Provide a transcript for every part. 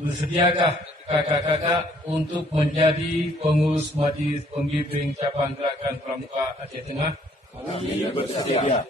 Bersediakah kakak-kakak untuk menjadi pengurus Majlis Pembimbing Cabang Gerakan Pramuka Aceh Tengah? Kami bersedia.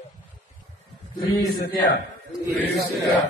Tri setia. Tri setia.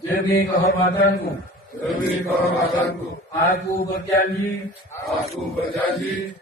Demi kehormatanku, Demi kehormatanku, aku berjanji aku berjanji